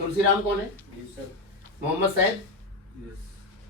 तुलसीराम कौन है? मोहम्मद सैद,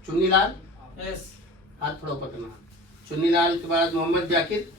चुन्नीलाल, हाथ थोड़ा ऊपर करना। चुन्नीलाल के बाद मोहम्मद जाकिर,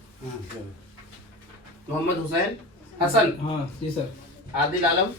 मोहम्मद हुसैन, हसन, जी सर। आदिल आलम,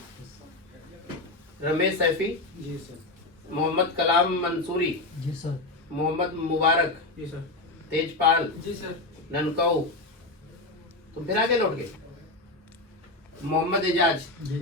रमेश सैफी, जी सर। मोहम्मद कलाम मंसूरी, जी सर। मोहम्मद मुबारक, जी सर। तेजपाल, जी सर। ननकाऊ, तुम फिर आगे लौट गए। मोहम्मद एजाज, जी।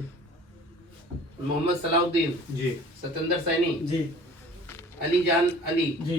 मोहम्मद सलाउद्दीन, जी। सतेंद्र सैनी, जी। अली जान अली, जी।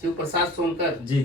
शिव प्रसाद सोनकर, जी।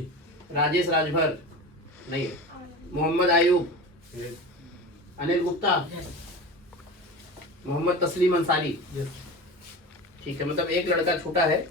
राजेश राजभर नहीं है, मोहम्मद आयूब, अनिल गुप्ता, मोहम्मद तस्लीम अंसारी। ठीक है, मतलब एक लड़का छूटा है,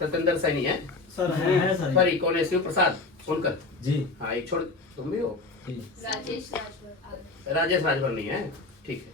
सतेंद्र सैनी है सर है सर। सॉरी कौन है? शिव प्रसाद सोनकर। जी। हाँ एक छोड़, तुम भी हो। राजेश राजभर। राजेश राजभर नहीं है, ठीक है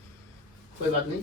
कोई बात नहीं।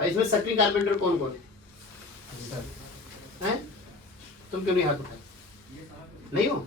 इसमें सेक्रेटरी कारपेंटर कौन कौन है? हैं? तुम क्यों नहीं हाथ उठाए? नहीं हो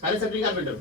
सारे सेक्रेटरी कारपेंटर?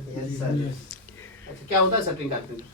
अच्छा क्या होता है सेक्रेटरी कारपेंटर?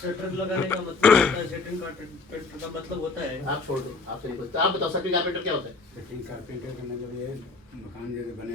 शटर लगाने का मतलब होता है, सेटिंग कारपेंटर का मतलब होता है। आप छोड़ दो, आपसे नहीं पूछते, आप बताओ सेक्रेटरी कारपेंटर क्या होता है? सेटिंग कारपेंटर का मतलब ये मकान जैसे बने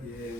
ये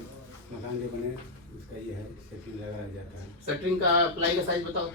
मकान जो बने उसका ये है सेटिंग लगाया जाता है। सेक्रेटरी का प्लाई का साइज बताओ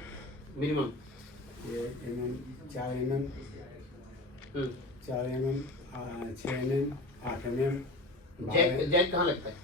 मिनिमम। ये 4 mm 4 mm 6 mm 8 mm। Jack Jack कहाँ लगता है?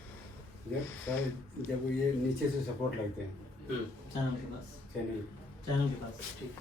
जब ये नीचे से सपोर्ट लगते हैं चैनल के पास। चैनल के पास। ठीक।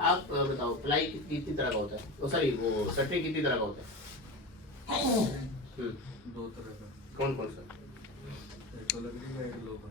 आप बताओ प्लाई कितनी तरह का होता है? ओ सॉरी वो सेक्रेटरी कितनी तरह का होता है? 2 तरह का। कौन कौन सा? एक तो लकड़ी का, एक लोहा।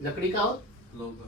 लकड़ी का और लोहा।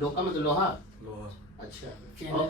लोहा मतलब लोहा। लोहा। अच्छा और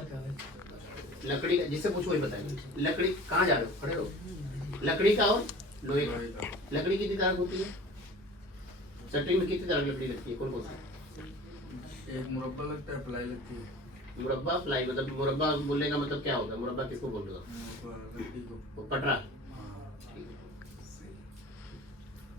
लकड़ी का जिससे पूछो वही बताएंगे। लकड़ी कहाँ जा रहे हो? खड़े रहो। लकड़ी का और लोहे का। लकड़ी कितनी तरह की होती है? सेक्रेटरी में कितनी तरह की लकड़ी लगती है? कौन कौन सी? एक मुरब्बा लगता है, प्लाई लगती है। मुरब्बा प्लाई मतलब मुरब्बा बोलने का मतलब क्या होता है? मुरब्बा किसको बोल रहे हो? लकड़ी को। वो पटरा।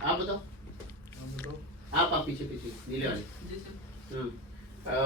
आप बताओ। आप पीछे पीछे नीले वाले।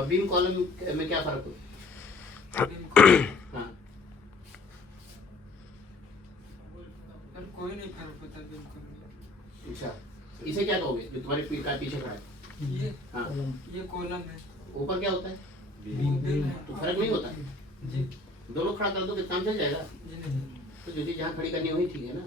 बीम कॉलम में क्या फर्क हो? हाँ कोई नहीं फर्क पता बिल्कुल। अच्छा इसे क्या कहोगे जो तुम्हारे पीठ का पीछे खड़ा है? ये हाँ ये कॉलम है। ऊपर क्या होता है? बीम है। तो फर्क नहीं होता? जी। दोनों खड़ा कर दो कि काम चल जाएगा। जी नहीं। तो जो चीज जहाँ खड़ी करनी है वही ठीक है ना,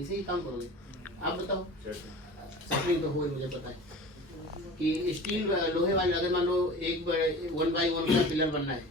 ऐसे ही काम करोगे। आप बताओ। सेक्रेटरी तो हो मुझे पता है कि स्टील लोहे वाली अगर मान लो 1 बाई 1 का पिलर बनना है,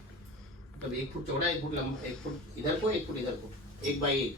तब 1 फुट चौड़ा 1 फुट लंबा, 1 फुट इधर को 1 फुट इधर को, 1 बाई 1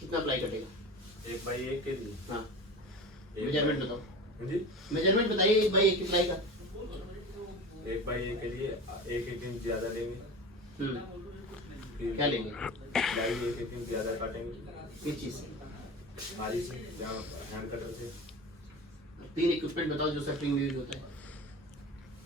कितना प्लाई कटेगा? 1 बाई 1 के लिए। हाँ मेजरमेंट बताओ। जी। मेजरमेंट बताइए 1 बाई 1 की प्लाई का। 1 बाई 1 के लिए 1 इंच ज्यादा लेंगे। फिर क्या लेंगे? प्लाई 1 इंच ज्यादा काटेंगे। किस चीज से? नाली से या हैंड कटर से। 3 इक्विपमेंट बताओ जो सेक्रेटरी में यूज होता है।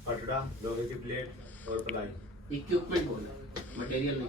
पटड़ा, लोहे की प्लेट और प्लाई। इक्विपमेंट बोलना, मटेरियल नहीं।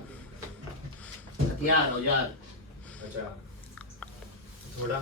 हथियार औजार। अच्छा थोड़ा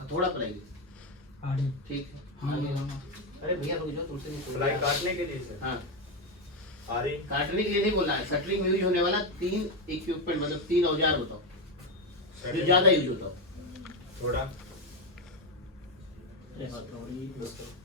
हथौड़ा प्लाई आड़ी। ठीक है। आगे। अरे भैया रुक जाओ, तुमसे नहीं पूछ प्लाई रहा। काटने के लिए सर। हाँ आरी। काटने के लिए नहीं बोलना है, सेक्रेटरी में यूज होने वाला 3 इक्विपमेंट मतलब 3 औजार बताओ जो ज्यादा यूज होता हो। थोड़ा।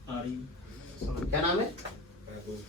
आड़ी। क्या नाम है?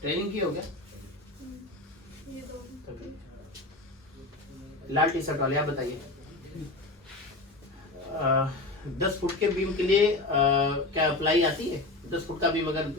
ट्रेनिंग की हो क्या? ये 2 लाल टी शर्ट वाले आप बताइए। 10 फुट के बीम के लिए क्या प्लाई आती है? 10 फुट का बीम अगर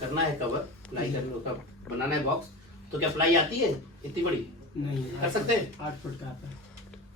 करना है कवर प्लाई का बनाना है बॉक्स, तो क्या प्लाई आती है इतनी बड़ी? नहीं कर सकते हैं? 8 फुट का आता है,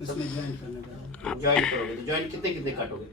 उसमें ज्वाइन करना पड़ेगा। ज्वाइन करोगे तो ज्वाइन कितने कितने काटोगे?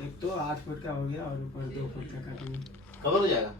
एक तो 8 फुट का हो गया और ऊपर 2 फुट का काटेंगे। कवर हो जाएगा?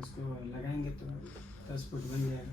उसको लगाएंगे तो 10 फुट बन जाएगा।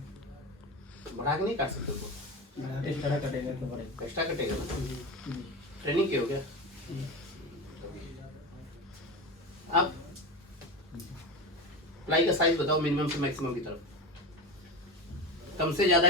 बढ़ा के नहीं काट सकते उसको? एक्स्ट्रा कटेगा तो बड़े। एक्स्ट्रा कटेगा ना। ट्रेनिंग की हो गया। अब प्लाई का साइज बताओ मिनिमम से मैक्सिमम की तरफ। कम से ज्यादा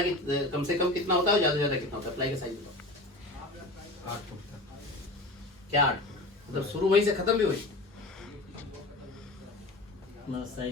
कम से कम कितना होता है और ज्यादा से ज्यादा कितना होता है? प्लाई का साइज बताओ। 8 फुट का। क्या 8? मतलब शुरू वहीं से खत्म भी हुई?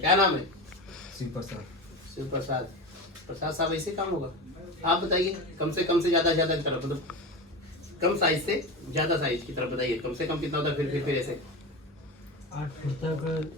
क्या नाम है? शिव प्रसाद। शिव प्रसाद। प्रसाद साहब ऐसे काम होगा? आप बताइए, कम से ज्यादा की तरफ, मतलब कम साइज से ज्यादा साइज की तरफ बताइए, कम से कम कितना होता है? फिर ऐसे 8 फुट तक।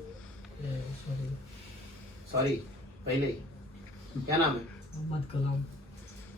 सॉरी, पहले ही क्या नाम है? मोहम्मद कलाम।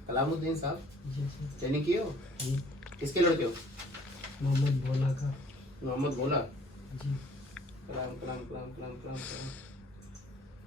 कलामुद्दीन साहब, जी जी ट्रेनिंग किए हो? जी। किसके लड़के हो? मोहम्मद भोला का। मोहम्मद भोला। जी। कलाम कलाम कलाम कलाम कलाम कलाम,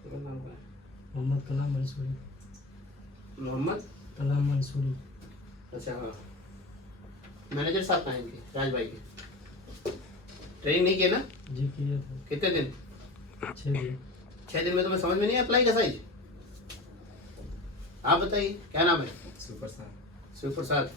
क्या नाम है? मोहम्मद कलाम मंसूरी। मोहम्मद कलाम मंसूरी। अच्छा, हाँ। मैनेजर साहब कहाँ हैं इनके? राज भाई के? ट्रेनिंग नहीं किए ना? जी किया था। कितने दिन? 6 दिन। 6 दिन में तुम्हें समझ में नहीं अप्लाई का साइज? आप बताइए, क्या नाम है? शिव प्रसाद। शिव प्रसाद।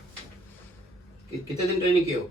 कितने दिन ट्रेनिंग किए हो?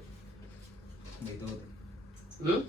नहीं, 2 दिन।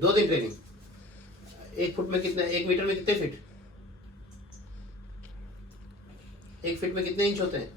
2 दिन ट्रेनिंग। 1 फुट में कितने, 1 मीटर में कितने फीट? 1 फीट में कितने इंच होते हैं?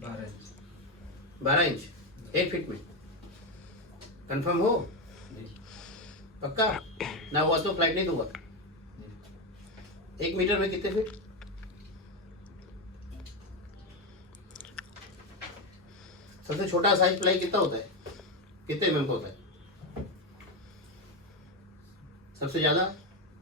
12 इंच। 12 इंच 1 फीट में। कंफर्म हो? जी। पक्का? ना हुआ तो फ्लाइट नहीं दूंगा। 1 मीटर में कितने फीट? सबसे छोटा साइज प्लाई कितना होता है? कितने mm का होता है? सबसे ज्यादा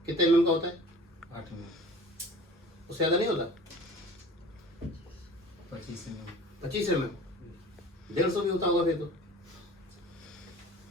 कितने mm का होता है? 8 में। उससे ज्यादा नहीं होता? 25 में। 25 mm। 150 भी होता होगा फिर तो।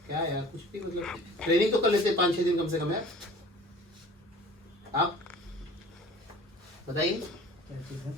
क्या यार, कुछ भी मतलब ट्रेनिंग तो कर लेते 5-6 दिन कम से कम यार। आप बताइए, क्या चीज़ है?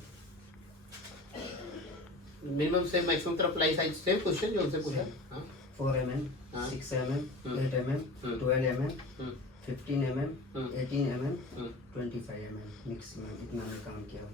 मिनिमम से मैक्सिमम तरफ प्लाई साइज सेम क्वेश्चन जो उनसे पूछा। हाँ 4 mm, हाँ। 6 mm, हम्म। 8 mm, हम्म। 12 mm, हम्म, 15 mm, हम्म। 18 mm, हम्म। 25 mm मैक्सिमम, इतना मैं काम किया हूँ।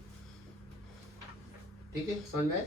ठीक है, समझ में आया?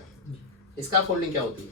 इसका फोल्डिंग क्या होती है?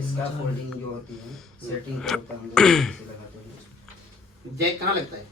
इसका फोल्डिंग जो होती है, सेटिंग का ऊपर हम लोग इसे लगाते हैं। जैक कहाँ लगता है?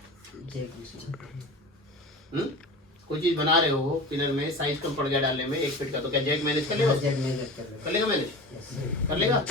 Jack machine. कोई चीज बना रहे हो, पिलर में साइज कम पड़ गया डालने में 1 फीट का, तो क्या जैक मैनेज कर लेगा? जैक मेजर कर कर लेगा मैनेज? लेगा। कर लेगा?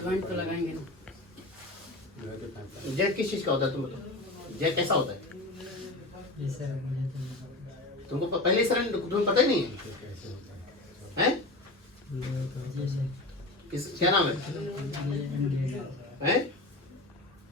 जॉइंट पे लगाएंगे ना। जैक किस चीज का होता है तुम बताओ? जैक कैसा होता है? जैसे मुझे तो नहीं पता। तुमको पहले से तुम्हें पता ही नहीं है? हैं? जैसे किस, क्या नाम है? ये हैं?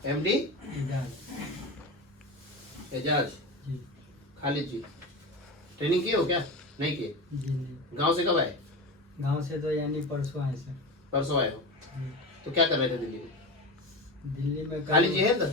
एमडी इजाज। एजाज जी खालिद जी। ट्रेनिंग किए हो क्या? नहीं किए? जी नहीं। गांव से कब आए? गांव से तो यानी परसों आए सर। परसों आए हो? जी। तो क्या कर रहे थे दिल्ली में? दिल्ली में खालिद जी है इधर?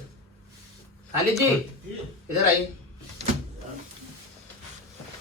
खालिद जी इधर आइए।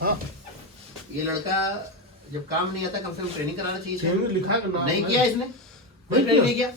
हाँ, ये लड़का जब काम नहीं आता कम से कम ट्रेनिंग कराना चाहिए था। लिखा के नाम नहीं है। किया इसने, कोई ट्रेनिंग नहीं किया।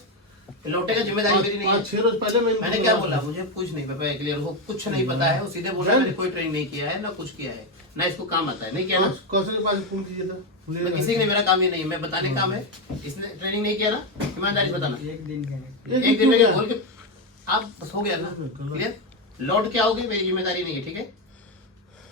लौटेगा, जिम्मेदारी मेरी नहीं है। 5-6 रोज पहले मैंने क्या बोला? मुझे कुछ नहीं पता, क्लियर हो, कुछ नहीं पता है। वो सीधे बोला मैंने कोई ट्रेनिंग नहीं किया है, ना कुछ किया है, ना इसको काम आता है। नहीं किया ना? कौन से पास फोन कीजिए था? मैं किसी ने, मेरा काम ही नहीं है, मैं बताने काम है। इसने ट्रेनिंग नहीं किया ना, ईमानदारी से बताना। 1 दिन का। एक दिन में क्या बोल के आप बस हो गया ना? क्लियर? लौट के आओगे, मेरी जिम्मेदारी नहीं है, ठीक है?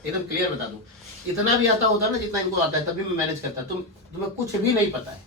एकदम क्लियर बता दूं। इतना भी आता होता ना जितना इनको आता है, तभी मैं मैनेज करता। तुम्हें कुछ भी नहीं पता है,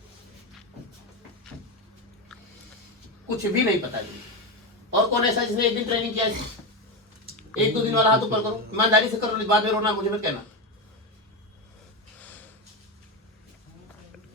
कुछ भी नहीं पता है। और कौन ऐसा जिसने 1 दिन ट्रेनिंग किया है? 1-2 दिन वाला हाथ ऊपर करो, ईमानदारी से करो, बाद में रोना मुझे मत कहना।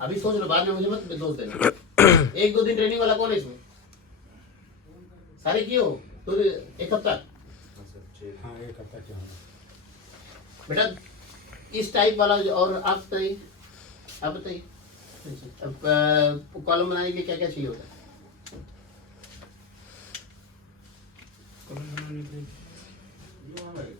अभी सोच लो, बाद में मुझे मत दोष देना। 1-2 दिन ट्रेनिंग वाला कौन है इसमें? सारे किए हो तो 1 हफ्ता? हाँ 1 हफ्ता क्या होगा। बेटा इस टाइप वाला और आप बताइए, आप बताइए। अब कॉलम बनाने के लिए क्या क्या चाहिए होता है?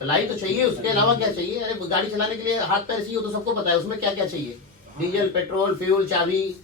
तलाई तो चाहिए, उसके अलावा क्या चाहिए? अरे गाड़ी चलाने के लिए हाथ पैर चाहिए तो सबको पता है, उसमें क्या क्या चाहिए? डीजल, पेट्रोल, फ्यूल, चाबी,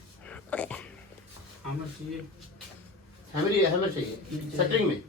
हमर चाहिए। हैमर चाहिए। सेटरिंग में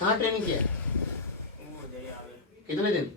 कहाँ ट्रेनिंग किया? कितने दिन?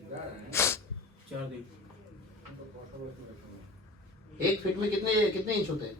4 दिन। 1 फीट में कितने कितने इंच होते हैं?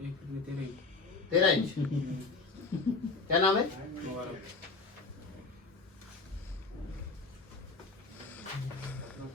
1 फीट में 13 13 इंच। क्या नाम है?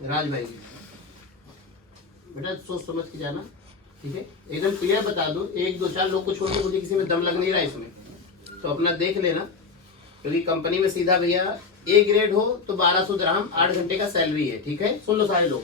राज भाई। बेटा सोच समझ के जाना, ठीक है, एकदम क्लियर बता दूं, 1 2 4 लोग को छोड़ के मुझे किसी में दम लग नहीं रहा है इसमें, तो अपना देख लेना। क्योंकि कंपनी में सीधा भैया ए ग्रेड हो तो 1200 दिरहम 8 घंटे का सैलरी है, ठीक है, सुन लो सारे लोग,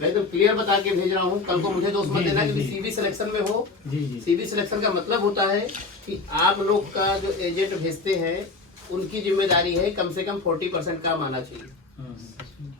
मैं एकदम क्लियर बता के भेज रहा हूँ, कल को मुझे दोस्त मत देना कि सीवी सिलेक्शन में हो। सीवी सिलेक्शन का मतलब होता है कि आप लोग का जो एजेंट भेजते हैं उनकी जिम्मेदारी है कम से कम 40% काम आना चाहिए।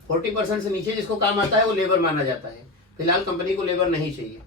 40% से नीचे जिसको काम आता है वो लेबर माना जाता है। फिलहाल कंपनी को लेबर नहीं चाहिए,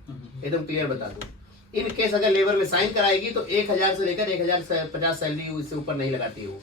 एकदम क्लियर बता दूं। इन केस अगर लेबर में साइन कराएगी तो 1000 से लेकर 1050 सैलरी इससे ऊपर नहीं लगाती है वो,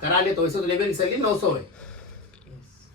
करा ले तो वैसे तो लेबर की सैलरी 900 है,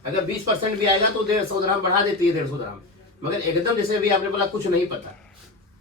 अगर 20% भी आएगा तो 150 दिरहम बढ़ा देती है, 150 दिरहम। मगर एकदम जैसे अभी आपने बोला कुछ नहीं पता,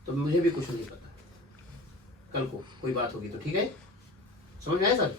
तो मुझे भी कुछ नहीं पता, कल को कोई बात होगी तो ठीक है, समझ में आया सर?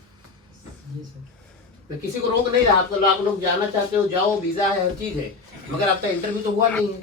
तो किसी को रोक नहीं रहा, आप लोग जाना चाहते हो जाओ, वीजा है, हर चीज है, मगर आपका इंटरव्यू तो हुआ नहीं है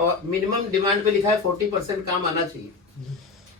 और मिनिमम डिमांड पे लिखा है 40% काम आना चाहिए।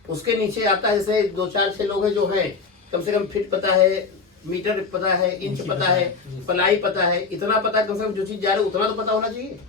उसके नीचे आता है जैसे 2 4 6 लोग हैं जो है कम से कम फिट पता है, मीटर पता है, इंच पता है, पलाई पता है, इतना पता है, कम से कम जो चीज जा रही है उतना तो पता होना चाहिए।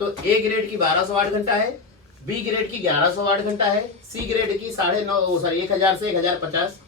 तो ए ग्रेड की 1208 घंटा है, बी ग्रेड की 1108 घंटा है, सी ग्रेड की 1000 से 1050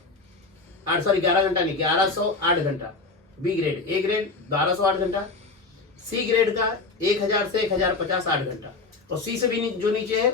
11 घंटा नहीं 1108 घंटा, बी ग्रेड, ए ग्रेड 1208 घंटा, सी ग्रेड का 1000 से 1050 8 घंटा, और सी से भी जो नीचे है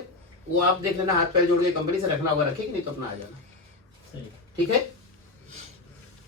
वो आप देख लेना, हाथ पैर जोड़ के कंपनी से रखना होगा, रखेगी नहीं तो अपना आ जाना, ठीक है?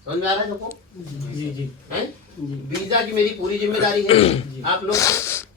समझ में आ रहा है सबको? जी हैं? वीजा की मेरी पूरी जिम्मेदारी है। आप लोग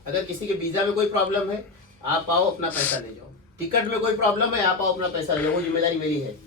अगर किसी के वीजा में कोई प्रॉब्लम है आप आओ अपना पैसा ले जाओ, टिकट में कोई प्रॉब्लम है आप आओ अपना पैसा ले जाओ, वो जिम्मेदारी मेरी है,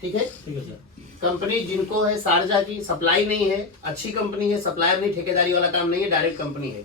ठीक है? कंपनी जिनको है शारजा की सप्लाई नहीं है, अच्छी कंपनी है, सप्लायर नहीं, ठेकेदारी वाला काम नहीं है, डायरेक्ट कंपनी है,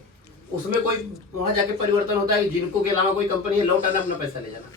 उसमें कोई वहां जाके परिवर्तन होता है, जिनको के अलावा कोई कंपनी है लौट आना, अपना पैसा ले जाना,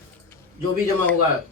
जो भी जमा होगा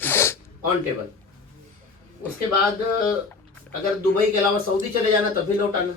ऑन टेबल। उसके बाद अगर दुबई के अलावा सऊदी चले जाना तब भी लौट आना,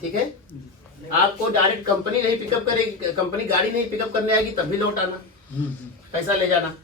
ठीक है? आपको डायरेक्ट कंपनी नहीं पिकअप करेगी, कंपनी गाड़ी नहीं पिकअप करने आएगी तब भी लौट आना, पैसा ले जाना।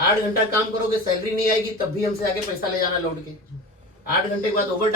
8 घंटा काम करोगे सैलरी नहीं आएगी तब भी हमसे आके पैसा ले जाना लौट के। 8 घंटे के बाद ओवर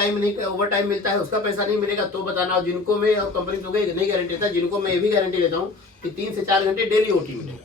टाइम मिलता है, उसका पैसा नहीं मिलेगा तो बताना। और जिनको मैं और कंपनी तो नहीं गारंटी देता, जिनको मैं ये भी गारंटी देता हूँ कि 3 से 4 घंटे डेली ओटी मिलेगा,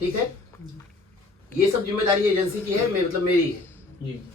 ठीक है? ये सब जिम्मेदारी एजेंसी की है, मतलब मेरी है।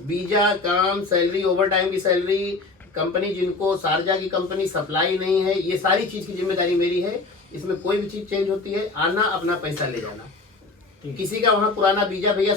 वीजा, काम, सैलरी, ओवर टाइम की सैलरी, कंपनी जिनको शारजा की कंपनी सप्लाई नहीं है, ये सारी चीज की जिम्मेदारी मेरी है। इसमें कोई भी चीज चेंज होती है, आना अपना पैसा ले जाना। किसी का वहाँ पुराना वीजा भैया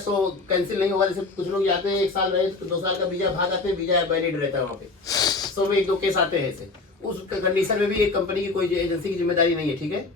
कैंसिल नहीं होगा, जैसे कुछ लोग जाते हैं 1 साल रहे 2 साल का वीजा भाग आते हैं, वीजा वैलिड रहता है वहाँ पे, 100 में 1-2 केस आते हैं ऐसे। उस कंडीशन में भी एक कंपनी की कोई एजेंसी की जिम्मेदारी नहीं है, ठीक है?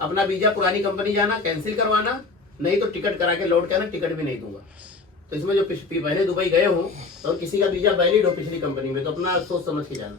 अपना वीजा पुरानी कंपनी जाना, कैंसिल करवाना, नहीं तो टिकट करा के लौट के आना, टिकट भी नहीं दूंगा। तो इसमें जो पहले दुबई गए हो और किसी का वीजा वैलिड हो पिछली कंपनी में तो अपना सोच समझ के जाना।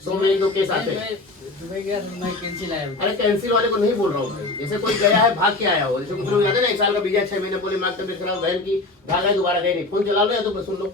100 में 1-2 केस आते हैं। दुबई गया तो मैं कैंसिल आया। अरे कैंसिल वाले को नहीं बोल रहा हूँ, जैसे कोई गया है भाग के आया हो, जैसे कुछ लोग जाते हैं ना 1 साल का वीजा 6 महीने बोले मार्ग तबियत खराब बहन की भाग आए, दोबारा गए नहीं। फोन चला लो या तो सुन लो,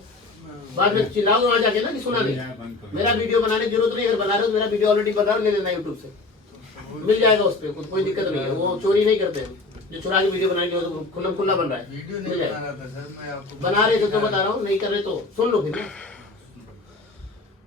बाद में चिल्लाओगे वहाँ जाके ना कि सुना नहीं। मेरा वीडियो बनाने की जरूरत नहीं, अगर बना रहे हो मेरा वीडियो ऑलरेडी बना ले लेना यूट्यूब से, मिल जाएगा उस पर, कोई दिक्कत नहीं है। वो चोरी नहीं करते हैं, जो चुरा के वीडियो बनाएंगे वो तो खुला बन रहा है, मिल जाएगा। बना रहे तो बता रहा हूँ, नहीं कर रहे तो सुन लो, फिर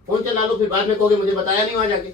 फोन चला लो, फिर बाद में कहोगे मुझे बताया नहीं वहाँ जाके।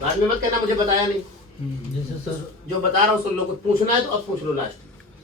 बाद में मत कहना मुझे बताया नहीं। जैसे सर जो बता रहा हूँ सुन लो, कुछ पूछना है तो अब पूछ लो लास्ट।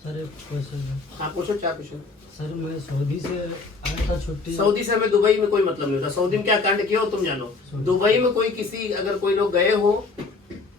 सर एक क्वेश्चन है। हाँ पूछो, क्या पूछो? सर मैं सऊदी से आया था छुट्टी। सऊदी से हमें दुबई में कोई मतलब नहीं होता। सऊदी में क्या कांड किया हो तुम जानो। दुबई में कोई किसी अगर कोई लोग गए हो,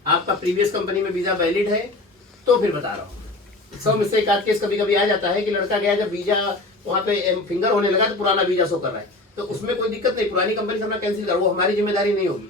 आपका प्रीवियस कंपनी में वीजा वैलिड है तो फिर बता रहा हूँ। 100 में से एक आध केस कभी कभी आ जाता है कि लड़का गया, जब वीजा वहाँ पे फिंगर होने लगा तो पुराना वीजा शो कर रहा है, तो उसमें कोई दिक्कत नहीं, पुरानी कंपनी से अपना कैंसिल करो, वो हमारी जिम्मेदारी नहीं होगी।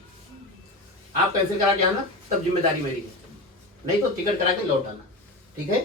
आप कैंसिल करा के आना तब जिम्मेदारी मेरी है, नहीं तो टिकट करा के लौट आना, ठीक है?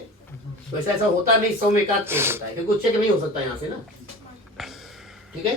तो ऐसा होता नहीं, 100 में एक आध केस होता है क्योंकि चेक नहीं हो सकता यहाँ से ना, ठीक है?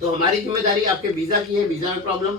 तो हमारी जिम्मेदारी आपके वीजा की है, वीजा में प्रॉब्लम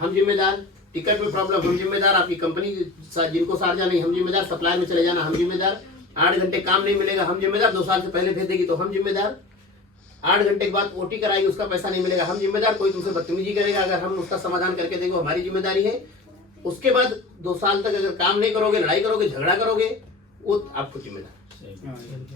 हम जिम्मेदार, टिकट में प्रॉब्लम हम जिम्मेदार, आपकी कंपनी जिनको शारजा नहीं हम जिम्मेदार, सप्लाई में चले जाना हम जिम्मेदार, 8 घंटे काम नहीं मिलेगा हम जिम्मेदार, 2 साल से पहले भेज देगी तो हम जिम्मेदार, 8 घंटे के बाद ओटी कराएगी उसका पैसा नहीं मिलेगा हम जिम्मेदार, कोई तुमसे बदतमीजी करेगा अगर हम उसका समाधान करके देंगे हमारी जिम्मेदारी है। उसके बाद 2 साल तक अगर काम नहीं करोगे, लड़ाई करोगे, झगड़ा करोगे, वो आपको जिम्मेदार,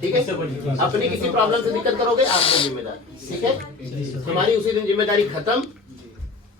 ठीक है? अपनी किसी प्रॉब्लम से दिक्कत करोगे आपको जिम्मेदार, ठीक है? हमारी उसी दिन जिम्मेदारी खत्म,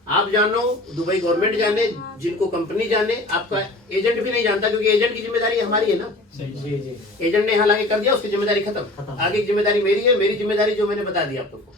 आप जानो, दुबई गवर्नमेंट जाने, जिनको कंपनी जाने, आपका एजेंट भी नहीं जानता, क्योंकि एजेंट की जिम्मेदारी हमारी है ना। जी जी एजेंट ने यहाँ लाके कर दिया, उसकी जिम्मेदारी खत्म। आगे की जिम्मेदारी मेरी है, मेरी जिम्मेदारी जो मैंने बता दी आप लोग को।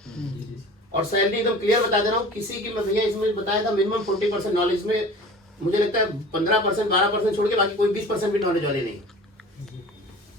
और सैलरी एकदम क्लियर बता दे रहा हूँ, किसी की, मैं भैया इसमें बताया था मिनिमम 40% नॉलेज में, मुझे लगता है 15% 12% छोड़ के बाकी कोई 20% भी नॉलेज वाले नहीं।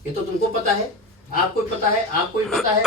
ये तो तुमको पता है, आपको भी पता है, आपको भी पता है,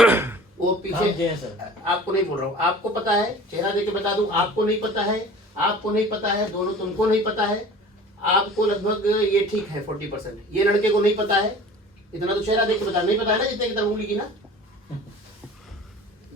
वो पीछे आपको नहीं बोल रहा हूँ, आपको पता है, चेहरा देके बता दूं, आपको नहीं पता है, आपको नहीं पता है, दोनों तुमको नहीं पता है, आपको लगभग ये ठीक है 40%, ये लड़के को नहीं पता है, इतना तो चेहरा देख के बता, नहीं पता है ना, जितने की तरह उंगली की ना,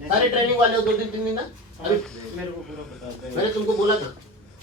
सारे ट्रेनिंग वाले हो 2 दिन 3 दिन ना। अभी मेरे को पूरा बता दे। मैंने तुमको बोला था,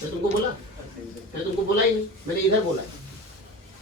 मैं तुमको बोला ही नहीं, मैंने इधर बोला है।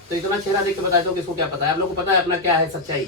तो इतना चेहरा देख के बता दो किसको क्या पता है, आप लोग को पता है अपना क्या है सच्चाई।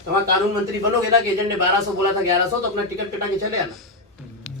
तो वहाँ कानून मंत्री बनोगे ना कि एजेंट ने 1200 बोला था 1100, तो अपना टिकट कटा के चले आना,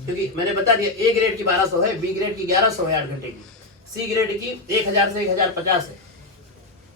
क्योंकि मैंने बता दिया ए ग्रेड की 1200 है, बी ग्रेड की 1100 है 8 घंटे की, सी ग्रेड की 1000 से 1050 है।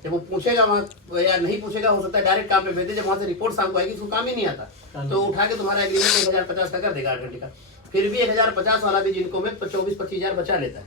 जब वो पूछेगा वहाँ या नहीं पूछेगा, हो सकता है डायरेक्ट काम पे भेजे, जब वहाँ से रिपोर्ट शाम को आएगी, उसको काम ही नहीं आता, तो उठा के तुम्हारा एग्रीमेंट 1050 का कर देगा 8 घंटे का। फिर भी 1050 वाला भी जिनको में 24-25 हजार बचा लेता है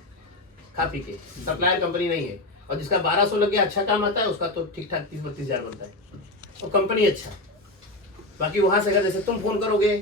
खा पी के, सप्लायर कंपनी नहीं है। और जिसका 1200 लग गया, अच्छा काम आता है, उसका तो ठीक ठाक 30-32 हजार बनता है, और कंपनी अच्छा। बाकी वहां से अगर जैसे तुम फोन करोगे,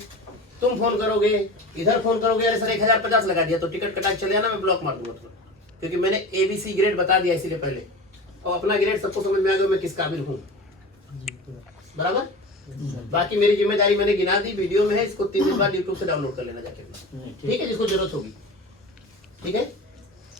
इधर फोन करोगे, अरे सर 1050 लगा दिया, तो टिकट कटा के चले आना, मैं ब्लॉक मार दूंगा तुम्हें, क्योंकि मैंने ABC ग्रेड बता दिया इसीलिए पहले, और अपना ग्रेड सबको समझ में आ गया मैं किस काबिल हूँ, बराबर। बाकी मेरी जिम्मेदारी मैंने गिना दी, वीडियो में है, इसको 3 दिन बाद यूट्यूब से डाउनलोड कर लेना जाके, ठीक है, जिसको जरूरत होगी, ठीक है।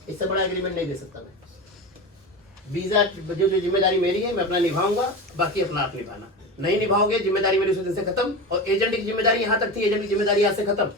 इससे बड़ा एग्रीमेंट नहीं दे सकता मैं। वीजा जो जिम्मेदारी मेरी है मैं अपना निभाऊंगा, बाकी अपना आप निभाना, नहीं निभाओगे जिम्मेदारी मेरी उस दिन से खत्म। और एजेंट की जिम्मेदारी यहाँ तक थी, एजेंट की जिम्मेदारी यहाँ से खत्म,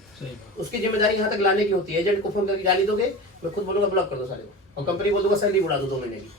उसकी जिम्मेदारी यहाँ तक लाने की होती है। एजेंट को फोन करके गाली दोगे, मैं खुद बोलूंगा ब्लॉक कर दो सारे को, और कंपनी बोल दूंगा सैलरी उड़ा दो 2 महीने की,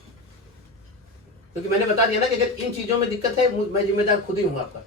क्योंकि मैंने बता दिया ना कि अगर इन चीजों में दिक्कत है, मैं जिम्मेदार खुद ही हूँ आपका।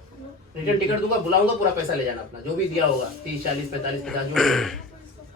रिटर्न टिकट दूंगा, बुलाऊंगा, पूरा पैसा ले जाना अपना, जो भी दिया होगा 30 40 45 50 जो भी,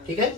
ठीक है,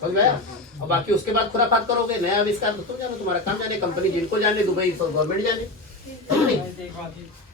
समझ में आया। और बाकी उसके बाद खुराफात करोगे, नया आविष्कार तो तुम जानो, तुम्हारा काम जाने, कंपनी जिनको जाने, दुबई गवर्नमेंट जाने,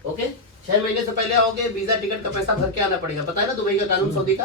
ओके। 6 महीने से पहले आओगे, वीजा टिकट का पैसा भर के आना पड़ेगा, पता है ना दुबई का कानून, सऊदी का।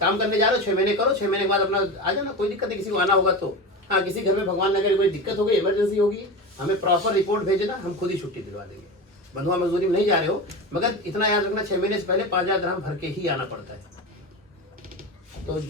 काम करने जा रहे हो 6 महीने करो, 6 महीने के बाद अपना आ जाना, कोई दिक्कत नहीं, किसी को आना होगा तो। हाँ, किसी घर में भगवान नगर कोई दिक्कत होगी, इमरजेंसी होगी, हमें प्रॉपर रिपोर्ट भेजना, हम खुद ही छुट्टी दिलवा देंगे। बंधुआ मजदूरी में नहीं जा रहे हो, मगर इतना याद रखना 6 महीने से पहले 5000 दिरहम भर के ही आना पड़ता है। तो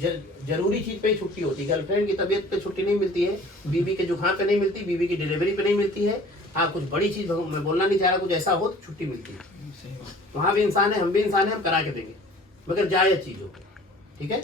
जरूरी चीज पे ही छुट्टी होती है, गर्लफ्रेंड की तबीयत पे छुट्टी नहीं मिलती है, बीवी के जुकाम पे नहीं मिलती, बीवी की डिलीवरी पे नहीं मिलती है। हाँ, कुछ बड़ी चीज मैं बोलना नहीं चाह रहा, कुछ ऐसा हो तो छुट्टी मिलती है। वहाँ भी इंसान है, हम भी इंसान है, हम करा के देंगे, मगर जायज चीज हो, ठीक है।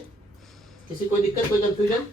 किसी कोई दिक्कत, कोई कंफ्यूजन,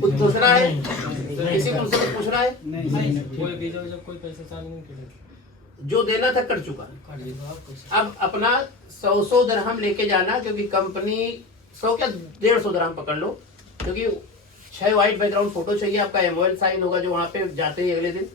कुछ पूछना है, किसी को कुछ पूछना है? कोई वीजा जब कोई पैसा चालू नहीं किया, जो देना था कर चुका। अब अपना 100 दिरहम लेके जाना, क्योंकि कंपनी 100 क्या 150 दिरहम पकड़ लो, क्योंकि 6 वाइट बैकग्राउंड फोटो चाहिए, आपका MOL साइन होगा जो वहाँ पे जाते ही अगले दिन,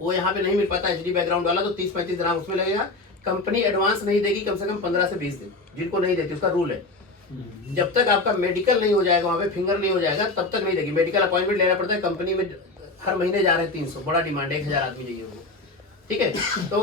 वो यहाँ पे नहीं मिल पाता HD बैकग्राउंड वाला, तो 30-35 दिरहम उसमें लगेगा। कंपनी एडवांस नहीं देगी, कम से कम 15 से 20 दिन, जिनको नहीं देती उसका रूल है। जब तक आपका मेडिकल नहीं हो जाएगा, वहाँ पे फिंगर नहीं हो जाएगा, तब तक नहीं देगी। मेडिकल अपॉइंटमेंट लेना पड़ता है, कंपनी में हर महीने जा रहे हैं 300, बड़ा डिमांड है, 1000 आदमी चाहिए वो, ठीक है। तो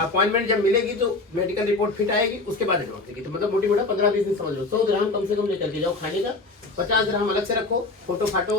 अपॉइंटमेंट जब मिलेगी तो मेडिकल रिपोर्ट फिट आएगी, उसके बाद एडवांस देगी। तो मतलब मोटी मोटा 15-20 दिन समझ लो। 100 दिरहम कम से कम लेकर के जाओ खाने का, 50 दिरहम अलग से रखो, फोटो फाटो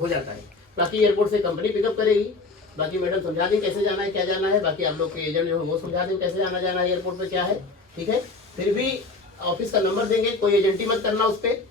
हो जाता है। बाकी एयरपोर्ट से कंपनी पिकअप करेगी, बाकी मैडम समझा दें कैसे जाना है, क्या जाना है, बाकी आप लोग के एजेंट जो है वो समझा दें कैसे आना जाना है एयरपोर्ट पे क्या है, ठीक है। फिर भी ऑफिस का नंबर देंगे, कोई एजेंटी मत करना उस पर।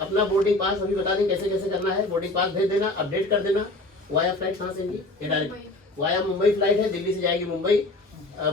अपना बोर्डिंग पास अभी बता दें कैसे कैसे करना है, बोर्डिंग पास भेज देना, अपडेट कर देना। वाया फ्लाइट कहाँ से ये डायरेक्ट वाया मुंबई फ्लाइट है, दिल्ली से जाएगी मुंबई।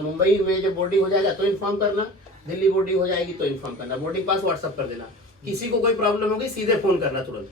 मुंबई में जब बोर्डिंग हो जाएगा तो इन्फॉर्म करना, दिल्ली बोर्डिंग हो जाएगी तो इन्फॉर्म करना। बोर्डिंग पास व्हाट्सअप कर देना। किसी को कोई प्रॉब्लम होगी सीधे फोन करना तुरंत।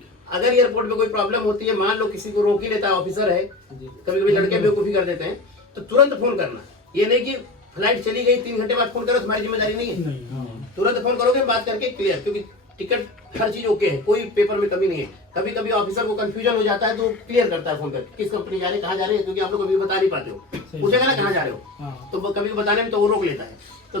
अगर एयरपोर्ट में कोई प्रॉब्लम होती है, मान लो किसी को रोक ही लेता है, ऑफिसर है, कभी कभी लड़के बेवकूफ़ी कर देते हैं, तो तुरंत फोन करना। ये नहीं कि फ्लाइट चली गई 3 घंटे बाद फोन करो, तुम्हारी जिम्मेदारी नहीं है। तुरंत फोन करोगे, बात करके क्लियर, क्योंकि टिकट हर चीज ओके है, कोई पेपर में कमी नहीं है। कभी कभी ऑफिसर को कंफ्यूजन हो जाता है तो क्लियर करता है फोन करके, किस कंपनी जा रहे हैं, कहाँ जा रहे हैं, क्योंकि आप लोग कभी बता नहीं पाते हो। पूछेगा ना कहाँ जा रहे हो, तो कभी बताने में तो वो रोक लेता है, तो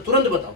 तुरंत बताओ।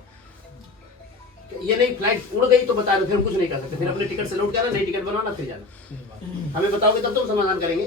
ये नहीं फ्लाइट उड़ गई तो बता रहे, फिर हम कुछ नहीं कर सकते, फिर अपने टिकट से लौट के आना, नई टिकट बनाना, फिर जाना। हमें बताओगे तब तो हम समाधान करेंगे,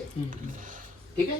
ठीक है।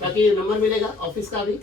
बाकी नंबर मिलेगा ऑफिस का भी,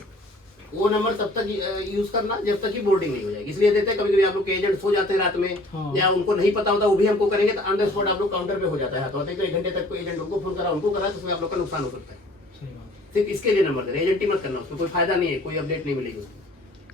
वो नंबर तब तक यूज करना जब तक कि बोर्डिंग नहीं हो जाएगी। इसलिए देते हैं, कभी कभी आप लोग के एजेंट सो जाते हैं रात में, हाँ। या उनको नहीं पता होता, वो भी हमको करेंगे तो ऑन द स्पॉट आप लोग काउंटर पे हो जाता है, तो 1 घंटे तक कोई एजेंट उनको फोन करा, उनको करा, तो उसमें आप लोग का नुकसान हो सकता है। सही बात। सिर्फ इसके लिए नंबर दे रहे, एजेंट ही मत करना, उसमें कोई फायदा नहीं है, कोई अपडेट नहीं मिलेगी उसमें।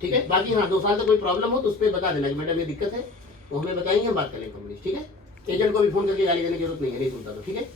ठीक है, बाकी हाँ 2 साल तक कोई प्रॉब्लम हो तो उस पर बता देना कि मैडम ये दिक्कत है, वो हमें बताएंगे, हम बात करेंगे कंपनी। ठीक है, एजेंट को भी फोन करके गाली देने की जरूरत नहीं है, नहीं सुनता तो। ठीक है,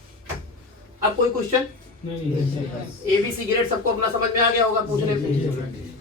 अब कोई क्वेश्चन? नहीं, नहीं, सही बात। ABC ग्रेड सबको अपना समझ में आ गया होगा पूछने पे?